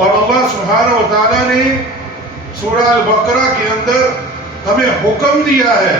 اور اللہ سبحانہ و تعالیٰ نے سورہ البقرہ کے اندر ہمیں حکم دیا ہے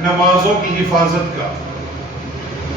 نمازوں کی حفاظت کا.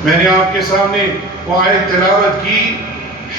میں نے آپ کے سامنے وہ آیت تلاوت کی،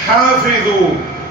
حافظوا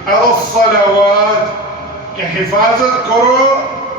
علی الصلوات، کہ حفاظت کرو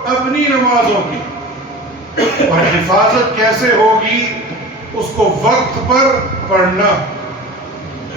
اپنی نمازوں کی. اور حفاظت کیسے ہوگی؟ اس کو وقت پر پڑھنا،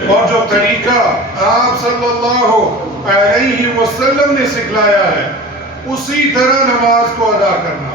اور جو طریقہ آپ صلی اللہ علیہ وسلم نے سکھلایا ہے اسی طرح نماز کو ادا کرنا.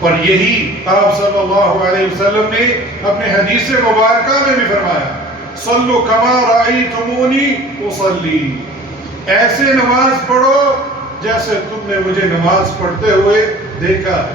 اور یہی آپ صلی اللہ علیہ وسلم نے اپنے حدیث مبارکہ میں بھی فرمایا، صلو کما رأیتمونی اصلی، ایسے نماز پڑھو جیسے تم نے مجھے نماز پڑھتے ہوئے دیکھا ہے.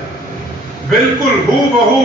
بالکل ہو بہو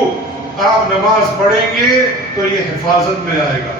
آپ نماز پڑھیں گے تو یہ حفاظت میں آئے گا.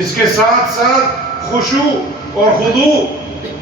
اس کے ساتھ ساتھ خشوع اور خضوع،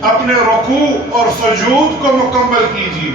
اپنے رکوع اور سجود کو مکمل کیجیے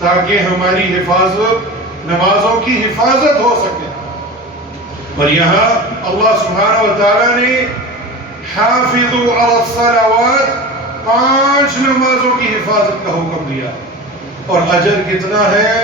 تاکہ ہماری حفاظت، نمازوں کی حفاظت ہو سکے. اور یہاں اللہ سبحانہ و تعالیٰ نے حافظوا علی الصلوات، 5 نمازوں کی حفاظت کا حکم دیا، اور اجر کتنا ہے؟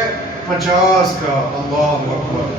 50 کا. اللہ اکبر.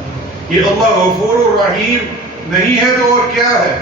یہ اللہ غفور الرحیم نہیں ہے تو اور کیا ہے؟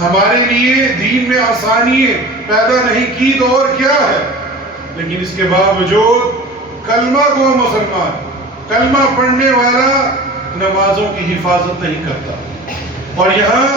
ہمارے لیے دین میں آسانی پیدا نہیں کی تو اور کیا ہے؟ لیکن اس کے باوجود کلمہ گو مسلمان، کلمہ پڑھنے والا نمازوں کی حفاظت نہیں کرتا. اور یہاں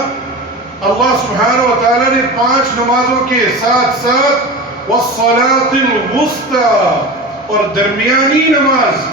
اللہ سبحانہ و تعالیٰ نے 5 نمازوں کے ساتھ ساتھ والصلاة الوسطی، اور درمیانی نماز،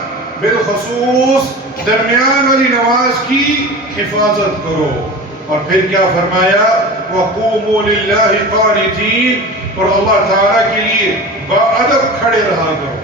بالخصوص درمیان والی نماز کی حفاظت کرو. اور پھر کیا فرمایا؟ وَقُومُوا لِلَّهِ قَانِتِينَ، اور اللہ تعالیٰ کے لیے باادب کھڑے رہا کرو.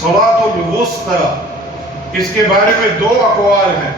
صلاة الوسطی، اس کے بارے میں 2 اقوال ہیں.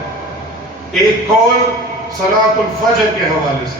ایک قول صلاة الفجر کے حوالے سے.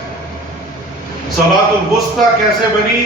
صلاة الوسطی کیسے بنی؟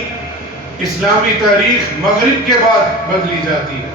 اسلامی تاریخ مغرب کے بعد بدلی جاتی ہے،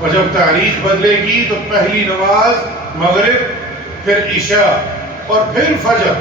اور جب تاریخ بدلے گی تو پہلی نماز مغرب، پھر عشاء، اور پھر فجر.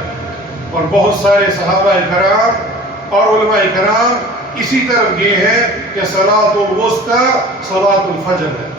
اور بہت سارے صحابہ کرام اور علماء کرام اسی طرف گئے ہیں کہ صلاة الوسطی صلاة الفجر ہے.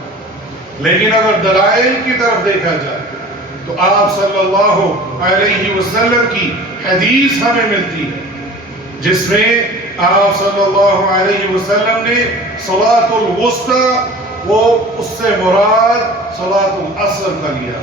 لیکن اگر دلائل کی طرف دیکھا جائے تو آپ صلی اللہ علیہ وسلم کی حدیث ہمیں ملتی ہے جس میں آپ صلی اللہ علیہ وسلم نے صلاة الوسطی، وہ اس سے مراد صلاة العصر کا لیا.